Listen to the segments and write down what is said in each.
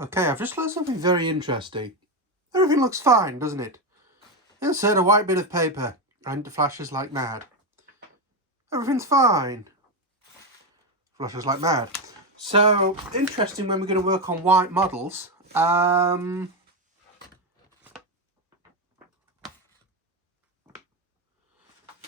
Okay, I've just learned something very interesting. Everything looks fine, doesn't it? Insert a white bit of paper, and it flashes like mad. Everything's fine. Flashes like mad. So, interesting when we're going to work on white models. Yeah,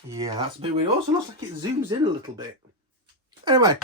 that's a bit weird. It also looks like it zooms in a little bit. Anyway,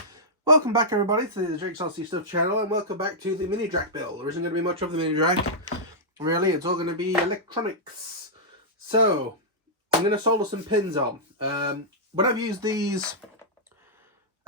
welcome back everybody to the Drak's Odyssey Stuff channel, and welcome back to the mini Drak build. There isn't going to be much of the mini Drak. Really, it's all going to be electronics. So, I'm going to solder some pins on. When I've used these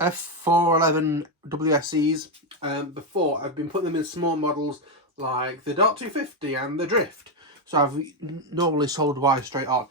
F411 WSCs before, I've been putting them in small models like the Dart 250 and the Drift. So I've normally soldered wires straight on.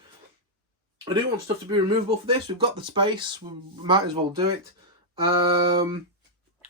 I do want stuff to be removable for this. We've got the space, we might as well do it. So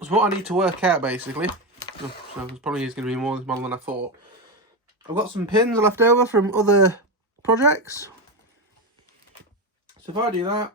what I need to work out basically, so there's probably is going to be more of this model than I thought. I've got some pins left over from other projects. So if I do that,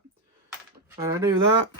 and I do that,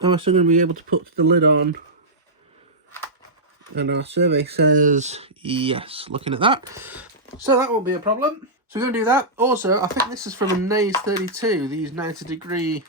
I'm still going to be able to put the lid on. And our survey says yes, looking at that. So that won't be a problem. So we're going to do that. Also, I think this is from a Naze 32, these 90-degree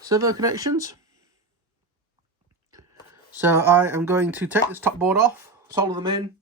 servo connections. So I am going to take this top board off, solder them in,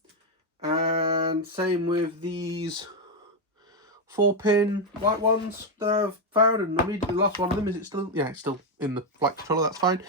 and same with these 4-pin white ones that I've found, and immediately lost one of them. Is it still? Yeah, it's still in the flight controller, that's fine.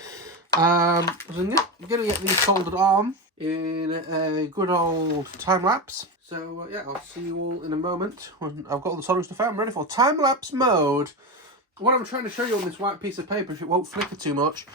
So I'm going to get these soldered on in a good old time lapse. So yeah, I'll see you all in a moment when I've got all the soldering stuff out. I'm ready for time lapse mode. What I'm trying to show you on this white piece of paper, if it won't flicker too much,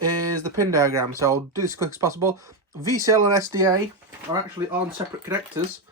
is the pin diagram. So I'll do this as quick as possible. VCL and SDA are actually on separate connectors.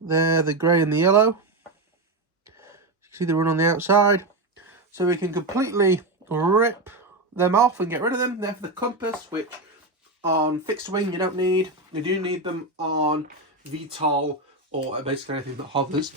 They're the grey and the yellow. You can see they run on the outside. So we can completely rip them off and get rid of them. They're for the compass, which on fixed wing you don't need. You do need them on VTOL or basically anything that hovers.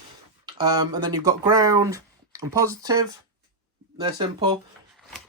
And then you've got ground and positive. They're simple.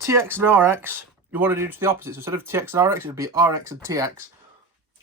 TX and RX, you want to do just the opposite. So instead of TX and RX, it would be RX and TX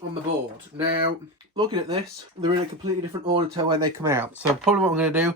on the board. Now, looking at this, they're in a completely different order to where they come out. So probably what I'm going to do,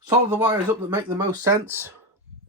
solder the wires up that make the most sense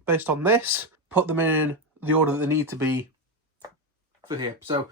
based on this, put them in the order that they need to be for here. So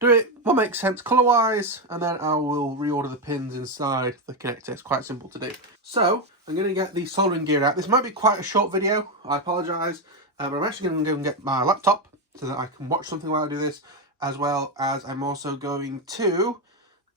do it what makes sense colour-wise, and then I will reorder the pins inside the connector. It's quite simple to do. So I'm going to get the soldering gear out. This might be quite a short video, I apologise, but I'm actually going to go and get my laptop so that I can watch something while I do this, as well as I'm also going to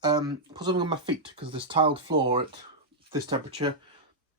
put something on my feet, because this tiled floor at this temperature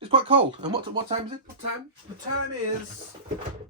is quite cold. And what time is it? What time? The time is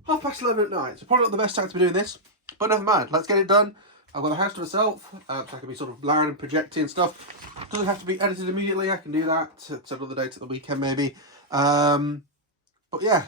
11:30 at night. So probably not the best time to be doing this, but never mind. Let's get it done. I've got the house to myself, so I can be sort of blaring and projecting and stuff. Doesn't have to be edited immediately. I can do that at another date at the weekend maybe. But yeah,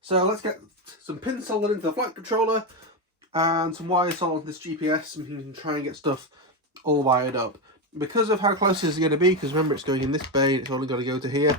so let's get some pins soldered into the flight controller and some wires soldered onto this GPS, and we can try and get stuff all wired up. Because of how close this is going to be, because remember it's going in this bay, it's only got to go to here,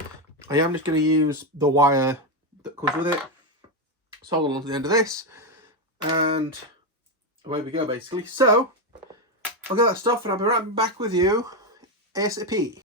I am just going to use the wire that comes with it, solder onto the end of this, and away we go basically. So I'll get that stuff and I'll be right back with you ASAP.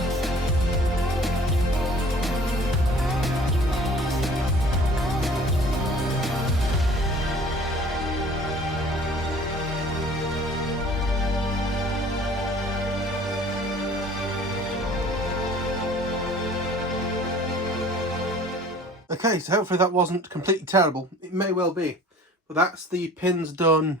Okay, so hopefully that wasn't completely terrible. It may well be. But that's the pins done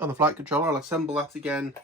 on the flight controller. I'll assemble that again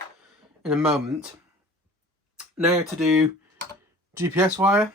in a moment. Now to do GPS wire.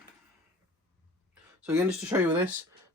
So again, just to show you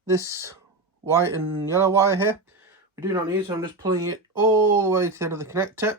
this white and yellow wire here, we do not need, so I'm just pulling it all the way to the end of the connector.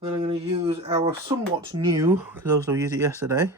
Then I'm going to use our somewhat new, because I also used it yesterday,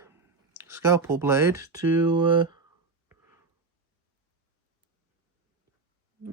scalpel blade to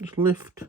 just lift.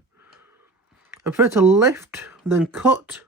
I prefer to lift than cut.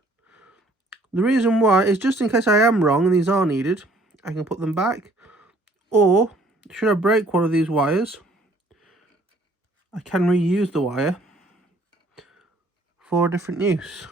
The reason why is just in case I am wrong and these are needed, I can put them back. Or, should I break one of these wires, I can reuse the wire for a different use.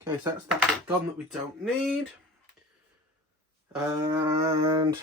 Okay, so that's that bit gone that we don't need. And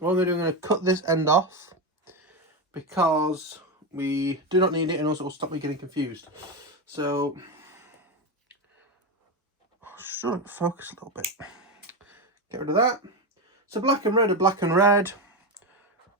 what I'm going to do, I'm going to cut this end off because we do not need it, and also it will stop me getting confused. So, should focus a little bit. Get rid of that. So black and red are black and red.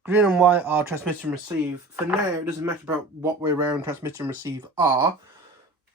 Green and white are transmit and receive. For now, it doesn't matter about what way around transmit and receive are.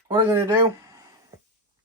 What I'm going to do,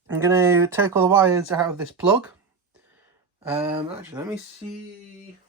I'm going to take all the wires out of this plug. Actually, let me see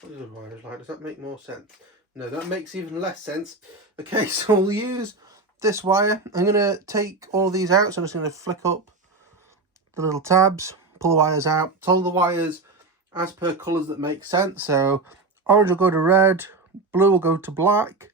what the other wires like. Does that make more sense? No, that makes even less sense. Okay, so we'll use this wire. I'm going to take all these out, so I'm just going to flick up the little tabs, pull the wires out. Solder the wires as per colours that make sense. So orange will go to red, blue will go to black,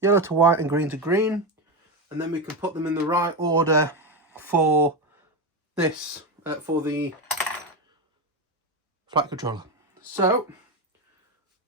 yellow to white, and green to green. And then we can put them in the right order for this, for the flight controller. So,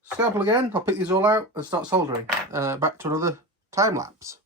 scalpel again, I'll pick these all out and start soldering. Back to another time lapse.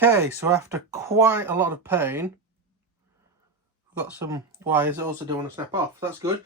Okay, so after quite a lot of pain, I've got some wires that also don't want to snap off. That's good.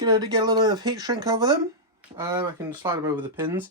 Gonna get a little bit of heat shrink over them. I can slide them over the pins,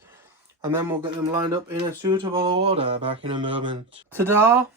and then we'll get them lined up in a suitable order. Back in a moment. Ta-da!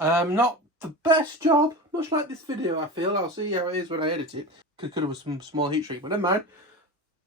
Not the best job, much like this video, I feel. I'll see how it is when I edit it. Could have with some small heat shrink, but never mind.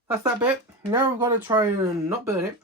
That's that bit. Now we've got to try and not burn it,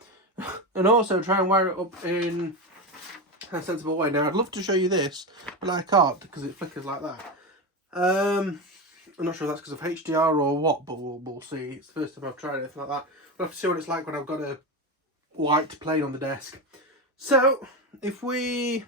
and also try and wire it up in a sensible way. Now I'd love to show you this, but I can't because it flickers like that. I'm not sure if that's because of HDR or what, but we'll see. It's the first time I've tried anything like that. We'll have to see what it's like when I've got a white plane on the desk. So if we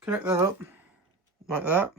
connect that up like that,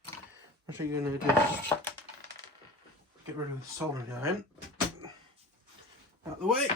I'm actually going to just get rid of the soldering iron out of the way.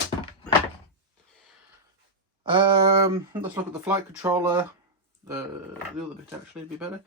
Let's look at the flight controller, the other bit actually would be better,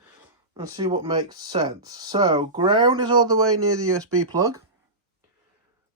and see what makes sense. So ground is all the way near the USB plug.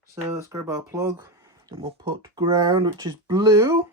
So let's grab our plug and we'll put ground, which is blue,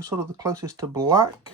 sort of the closest to black.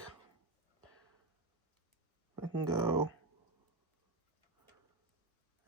I can go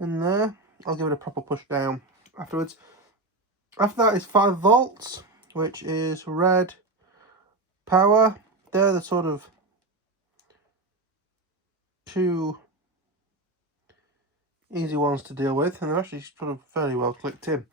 in there. I'll give it a proper push down afterwards. After that is 5 volts, which is red power. They're the sort of 2 easy ones to deal with, and they're actually sort of fairly well clicked in.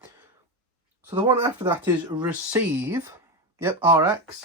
So the one after that is receive. Yep, RX.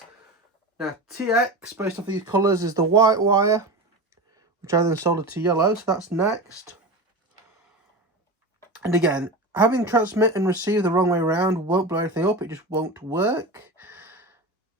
Now TX, based off these colours, is the white wire, which I then soldered to yellow, so that's next. And again, having transmit and receive the wrong way around won't blow anything up, it just won't work.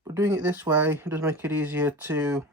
But doing it this way, it does make it easier to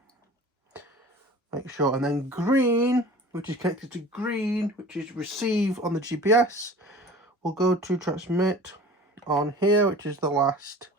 make sure. And then green, which is connected to green, which is receive on the GPS, will go to transmit on here, which is the last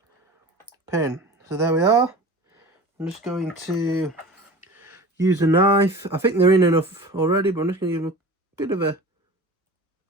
pin. So there we are. I'm just going to use a knife. I think they're in enough already, but I'm just going to give them a bit of a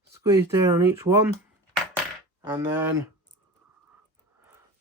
squeeze down on each one, and then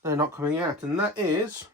they're not coming out, and that is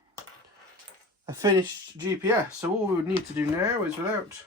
a finished GPS. So all we would need to do now is, without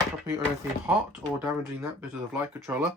dropping it on anything hot or damaging that bit of the flight controller,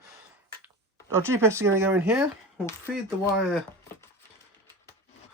our GPS is going to go in here. We'll feed the wire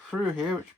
through here, which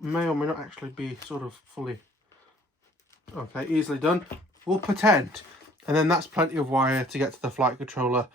may or may not actually be sort of fully okay, easily done. We'll pretend, and then that's plenty of wire to get to the flight controller.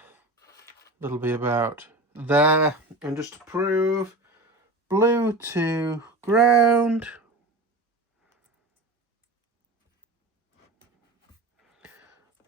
That'll be about there. And just to prove, blue to ground.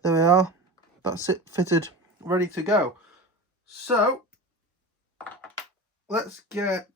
There we are. That's it, fitted, ready to go. So let's get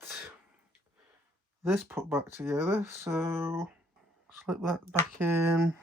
this put back together. So slip that back in.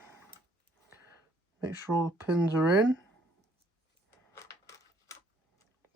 Make sure all the pins are in,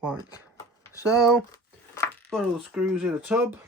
like so. Got all the screws in a tub.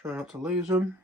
Try not to lose them.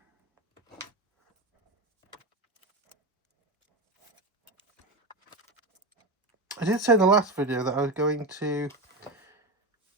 I did say in the last video that I was going to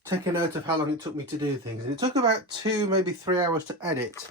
take a note of how long it took me to do things, and it took about 2, maybe 3 hours to edit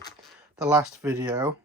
the last video.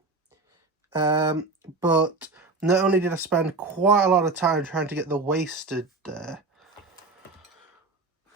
But not only did I spend quite a lot of time trying to get the wasted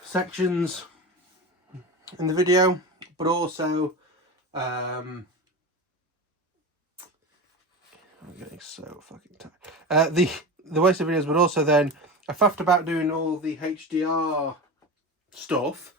sections in the video, but also I'm getting so fucking tired. The wasted videos, but also then I faffed about doing all the HDR stuff,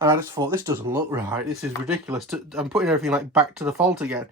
and I just thought, this doesn't look right, this is ridiculous. I'm putting everything like back to default again.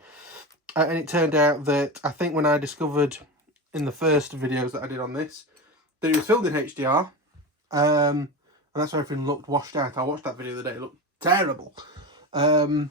And it turned out that I think when I discovered in the first videos that I did on this that it was filmed in HDR, and that's why everything looked washed out. I watched that video the other day, it looked terrible. I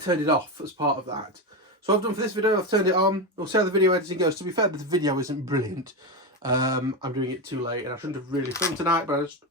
turned it off as part of that. So I've done for this video, I've turned it on. We'll see how the video editing goes. To be fair, this video isn't brilliant. I'm doing it too late, and I shouldn't have really filmed tonight, but I just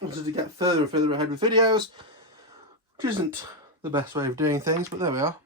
wanted to get further and further ahead with videos, which isn't the best way of doing things, but there we are.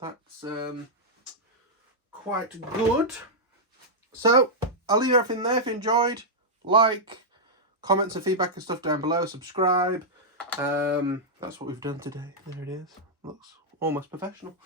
That's quite good. So I'll leave everything there. If you enjoyed, like, comments and feedback and stuff down below, subscribe. That's what we've done today. There it is. Looks almost professional.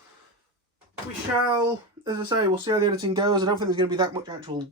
We shall, as I say, we'll see how the editing goes. I don't think there's going to be that much actual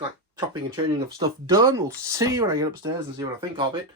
like chopping and changing of stuff done. We'll see when I get upstairs and see what I think of it.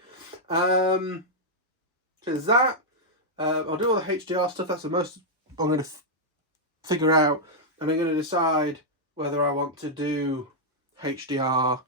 So there's that. I'll do all the HDR stuff. That's the most I'm going to figure out, and I'm going to decide whether I want to do HDR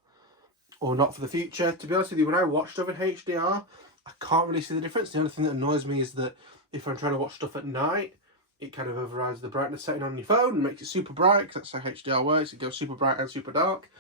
or not for the future. To be honest with you, when I watch stuff in HDR, I can't really see the difference. The only thing that annoys me is that if I'm trying to watch stuff at night, it kind of overrides the brightness setting on your phone and makes it super bright, because that's how HDR works. It goes super bright and super dark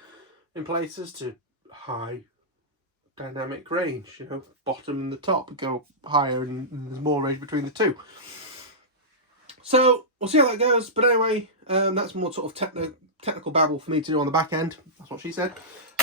in places to high dynamic range. You know, bottom and the top go higher, and there's more range between the two. So we'll see how that goes. But anyway, that's more sort of technical babble for me to do on the back end. That's what she said.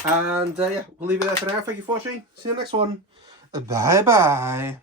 And yeah, we'll leave it there for now. Thank you for watching. See you in the next one. Bye bye.